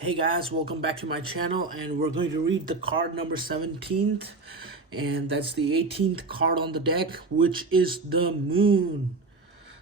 Hey guys, welcome back to my channel, and we're going to read the card number 17th, and that's the 18th card on the deck, which is the moon.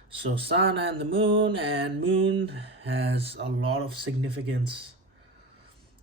So sun and the moon, and moon has a lot of significance.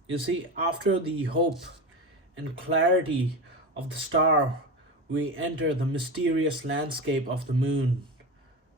You see, after the hope and clarity of the star, we enter the mysterious landscape of the moon.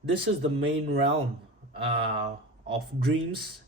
This is the main realm of dreams,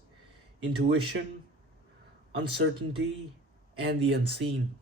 intuition, uncertainty, and the unseen.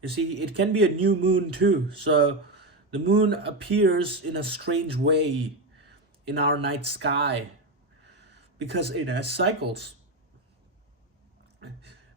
You see, it can be a new moon too. So the moon appears in a strange way in our night sky because it has cycles.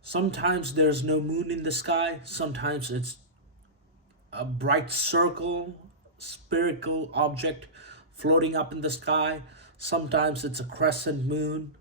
Sometimes there's no moon in the sky, sometimes it's a bright circle, spherical object floating up in the sky, sometimes it's a crescent moon,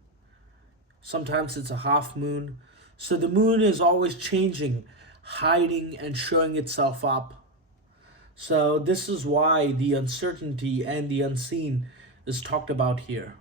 sometimes it's a half moon. So the moon is always changing, hiding and showing itself up. So this is why the uncertainty and the unseen is talked about here.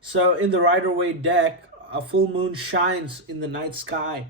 So in the Rider-Waite deck, a full moon shines in the night sky,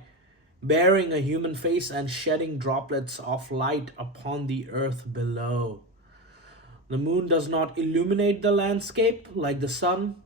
bearing a human face and shedding droplets of light upon the earth below. The moon does not illuminate the landscape like the sun.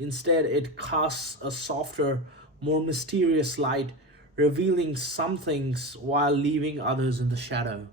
Instead, it casts a softer, more mysterious light, revealing some things while leaving others in the shadow.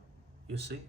You see?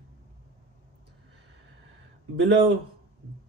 Below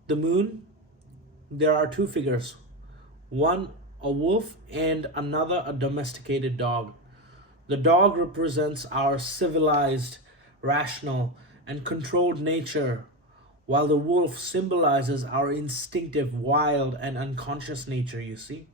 the moon, there are two figures, one a wolf and another a domesticated dog. The dog represents our civilized, rational, and controlled nature, while the wolf symbolizes our instinctive, wild, and unconscious nature, you see?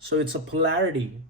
So it's a polarity.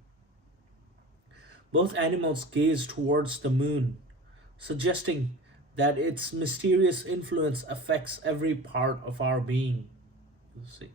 Both animals gaze towards the moon, suggesting that its mysterious influence affects every part of our being. You see?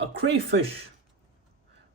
A crayfish.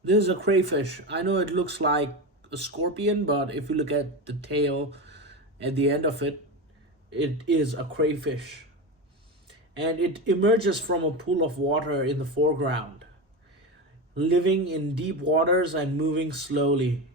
This is a crayfish. I know it looks like a scorpion, but if you look at the tail at the end of it, it is a crayfish. And it emerges from a pool of water in the foreground, living in deep waters and moving slowly.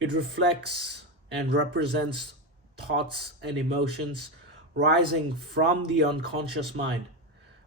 It reflects and represents thoughts and emotions rising from the unconscious mind,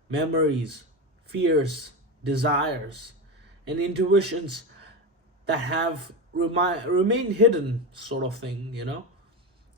memories, fears, desires, and intuitions that have remained hidden, sort of thing,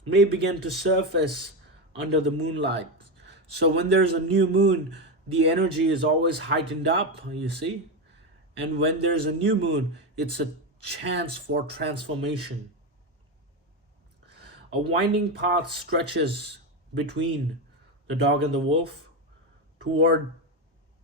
may begin to surface under the moonlight. So when there's a new moon, the energy is always heightened up, you see? And when there's a new moon, it's a chance for transformation. A winding path stretches between the dog and the wolf toward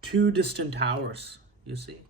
two distant towers, you see.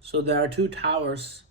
So there are two towers,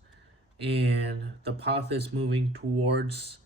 and the path is moving towards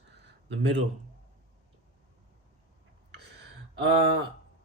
the middle.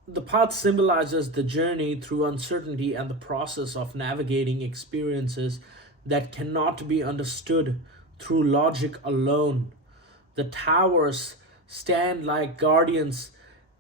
The path symbolizes the journey through uncertainty and the process of navigating experiences that cannot be understood through logic alone. The towers stand like guardians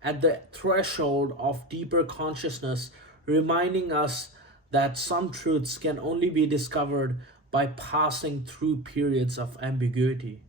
at the threshold of deeper consciousness, reminding us that some truths can only be discovered by passing through periods of ambiguity.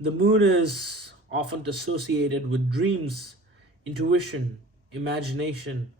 The moon is often associated with dreams, intuition, imagination,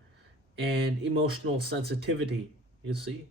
and emotional sensitivity, you see.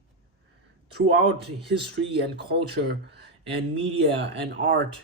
Throughout history and culture and media and art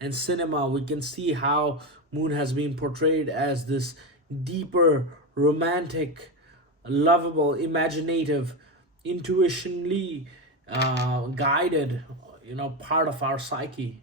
and cinema, we can see how moon has been portrayed as this deeper, romantic, lovable, imaginative, intuitionally guided, part of our psyche.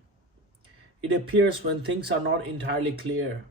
It appears when things are not entirely clear.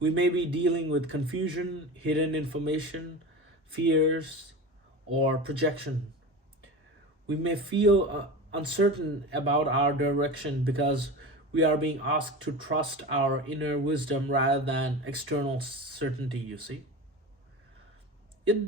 We may be dealing with confusion, hidden information, fears, or projection. We may feel uncertain about our direction because we are being asked to trust our inner wisdom rather than external certainty, you see. It,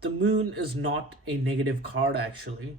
the moon is not a negative card, actually.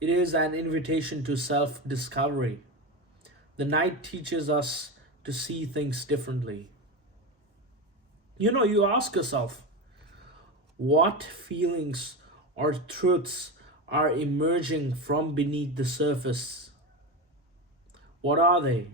It is an invitation to self discovery. The night teaches us to see things differently. You ask yourself, what feelings or truths are emerging from beneath the surface? What are they?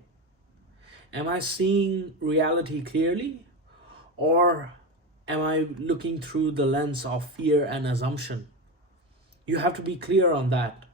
Am I seeing reality clearly? Or am I looking through the lens of fear and assumption? You have to be clear on that.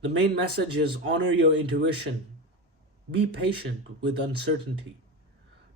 The main message is honor your intuition. Be patient with uncertainty.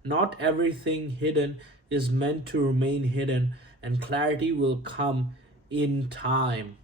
Not everything hidden is meant to remain hidden, and clarity will come in time.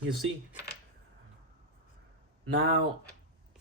You see, now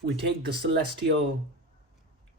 we take the celestial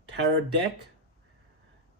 tarot deck,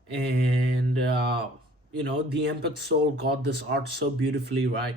and the empath soul got this art so beautifully right.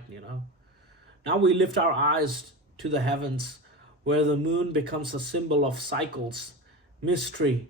Now we lift our eyes to the heavens, where the moon becomes a symbol of cycles, mystery,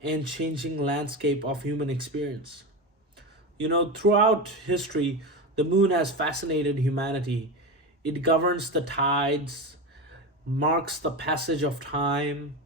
and changing landscape of human experience. Throughout history, the moon has fascinated humanity. It governs the tides, marks the passage of time,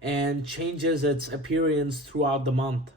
and changes its appearance throughout the month.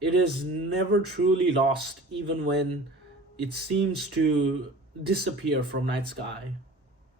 It is never truly lost, even when it seems to disappear from night sky.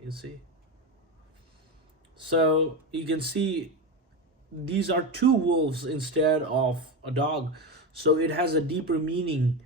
You see? So you can see these are two wolves instead of a dog. So it has a deeper meaning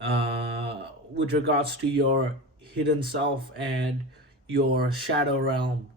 with regards to your hidden self and your shadow realm.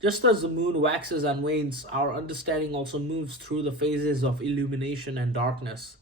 Just as the moon waxes and wanes, our understanding also moves through the phases of illumination and darkness.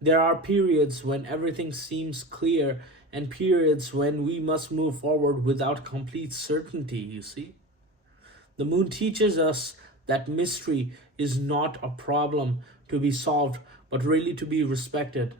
There are periods when everything seems clear and periods when we must move forward without complete certainty, you see. The moon teaches us that mystery is not a problem to be solved, but really to be respected.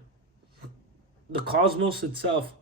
The cosmos itself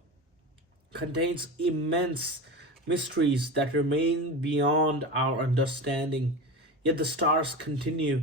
contains immense mysteries that remain beyond our understanding, yet the stars continue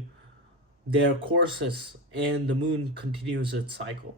their courses and the moon continues its cycle.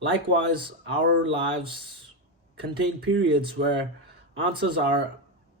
Likewise, our lives contain periods where answers are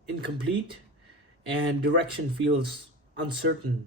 incomplete and direction feels uncertain.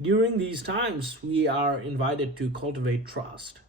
During these times, we are invited to cultivate trust.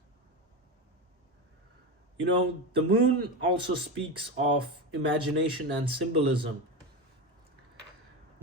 The moon also speaks of imagination and symbolism.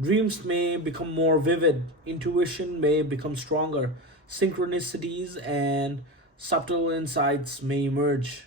Dreams may become more vivid, intuition may become stronger, synchronicities and subtle insights may emerge.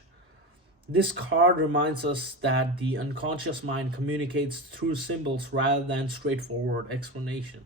This card reminds us that the unconscious mind communicates through symbols rather than straightforward explanation.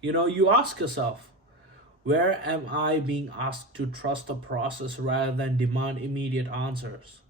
You ask yourself, where am I being asked to trust the process rather than demand immediate answers?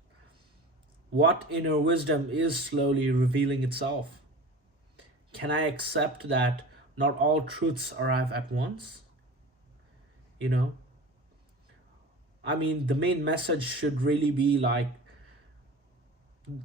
What inner wisdom is slowly revealing itself? Can I accept that not all truths arrive at once? You know, the main message should really be like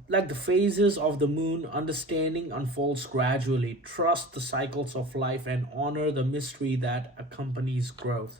the phases of the moon, understanding unfolds gradually. Trust the cycles of life and honor the mystery that accompanies growth.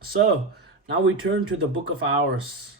So, now we turn to the Book of Hours.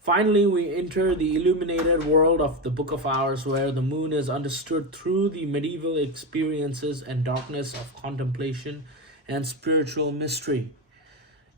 Finally, we enter the illuminated world of the Book of Hours, where the moon is understood through the medieval experiences and darkness of contemplation and spiritual mystery.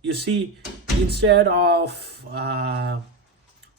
You see, instead of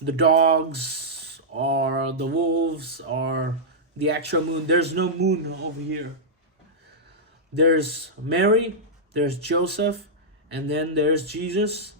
the dogs or the wolves or the actual moon, there's no moon over here. There's Mary, there's Joseph, and then there's Jesus,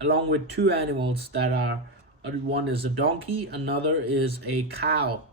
along with two animals that are one is a donkey, another is a cow.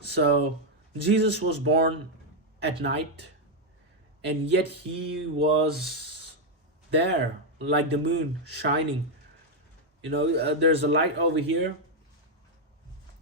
So Jesus was born at night, and yet he was there like the moon shining. There's a light over here.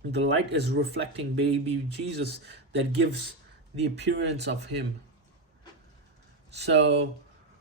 The light is reflecting baby Jesus that gives the appearance of him. So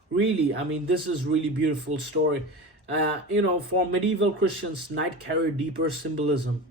really, this is really beautiful story. For medieval Christians, night carried deeper symbolism.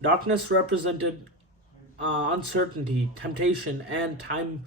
Darkness represented uncertainty, temptation, and time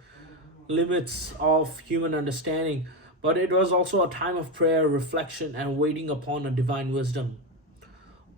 limits of human understanding, but it was also a time of prayer, reflection, and waiting upon a divine wisdom.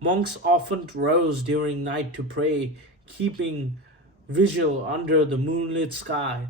Monks often rose during night to pray, keeping vigil under the moonlit sky.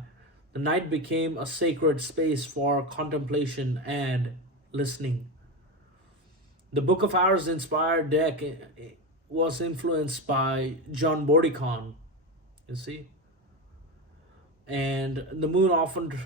The night became a sacred space for contemplation and listening. The Book of Hours inspired deck was influenced by John Bordicon, you see. And the moon often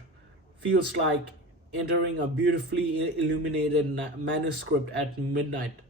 feels like entering a beautifully illuminated manuscript at midnight.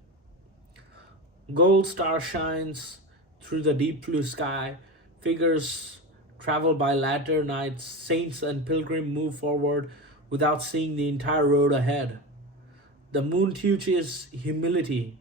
Gold star shines through the deep blue sky. Figures travel by latter nights. Saints and pilgrims move forward without seeing the entire road ahead. The moon teaches humility.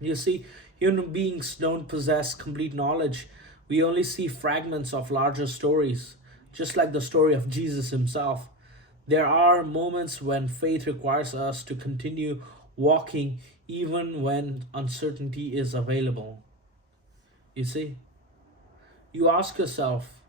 You see, human beings don't possess complete knowledge. We only see fragments of larger stories, just like the story of Jesus himself. There are moments when faith requires us to continue walking even when uncertainty is available. You see, you ask yourself,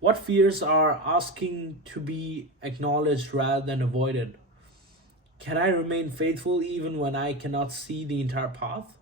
what fears are asking to be acknowledged rather than avoided? Can I remain faithful even when I cannot see the entire path?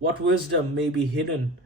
What wisdom may be hidden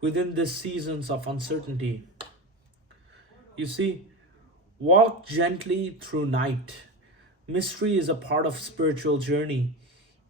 within these seasons of uncertainty? You see, walk gently through night. Mystery is a part of spiritual journey.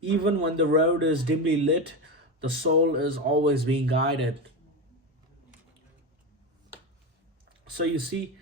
Even when the road is dimly lit, the soul is always being guided. So you see,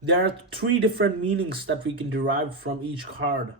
there are three different meanings that we can derive from each card.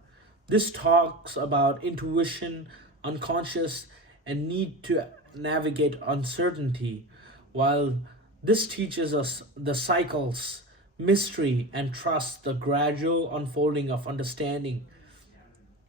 This talks about intuition, unconscious, and need to navigate uncertainty, while this teaches us the cycles, mystery, and trust, the gradual unfolding of understanding.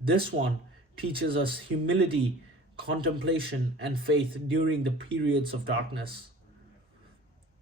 This one teaches us humility, contemplation, and faith during the periods of darkness.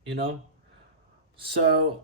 You know? So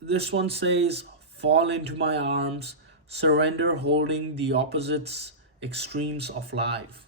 this one says, fall into my arms, surrender holding the opposites extremes of life.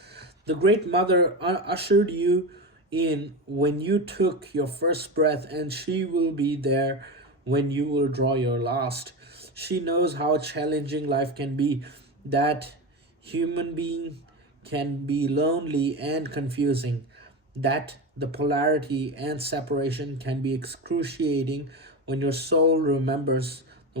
The Great Mother ushered you in when you took your first breath, and she will be there when you will draw your last. She knows how challenging life can be, that human being can be lonely and confusing, that the polarity and separation can be excruciating when your soul remembers the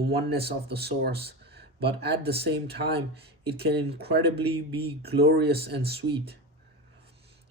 oneness of the source. But at the same time, it can incredibly be glorious and sweet.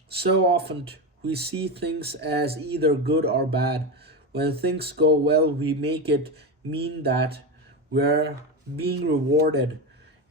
So often we see things as either good or bad. When things go well, we make it mean that we're being rewarded.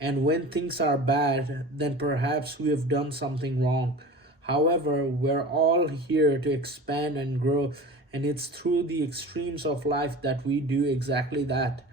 And when things are bad, then perhaps we have done something wrong. However, we're all here to expand and grow, and it's through the extremes of life that we do exactly that.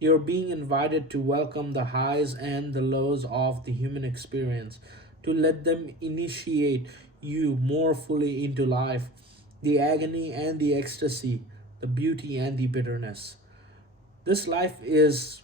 You're being invited to welcome the highs and the lows of the human experience, to let them initiate you more fully into life, the agony and the ecstasy, the beauty and the bitterness. This life is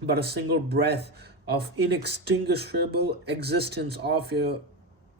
but a single breath of inextinguishable existence of your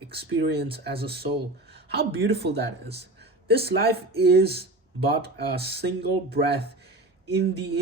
experience as a soul. How beautiful that is. This life is but a single breath in the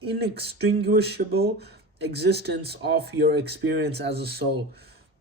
inextinguishable existence of your experience as a soul.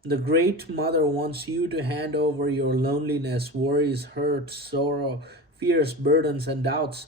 The Great Mother wants you to hand over your loneliness, worries, hurt, sorrow, fears, burdens, and doubts,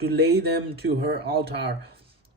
to lay them to her altar,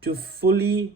to fully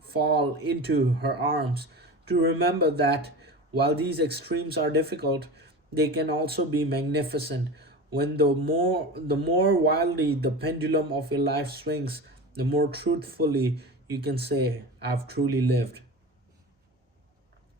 fall into her arms, to remember that while these extremes are difficult, they can also be magnificent. When the more wildly the pendulum of your life swings, the more truthfully you can say, I've truly lived.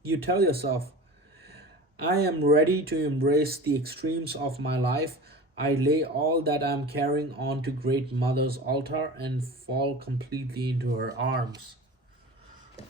You tell yourself, I am ready to embrace the extremes of my life. I lay all that I'm carrying onto Great Mother's altar and fall completely into her arms.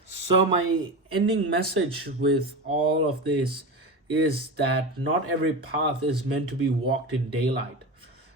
So, my ending message with all of this is that not every path is meant to be walked in daylight.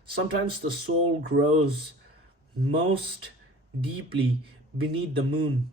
Sometimes the soul grows most deeply beneath the moon,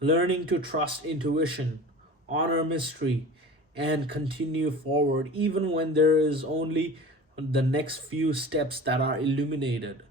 learning to trust intuition, honor mystery, and continue forward even when there is only the next few steps that are illuminated.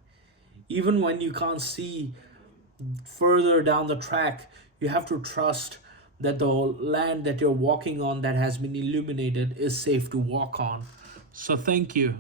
Even when you can't see further down the track, you have to trust that the land that you're walking on that has been illuminated is safe to walk on. So, thank you.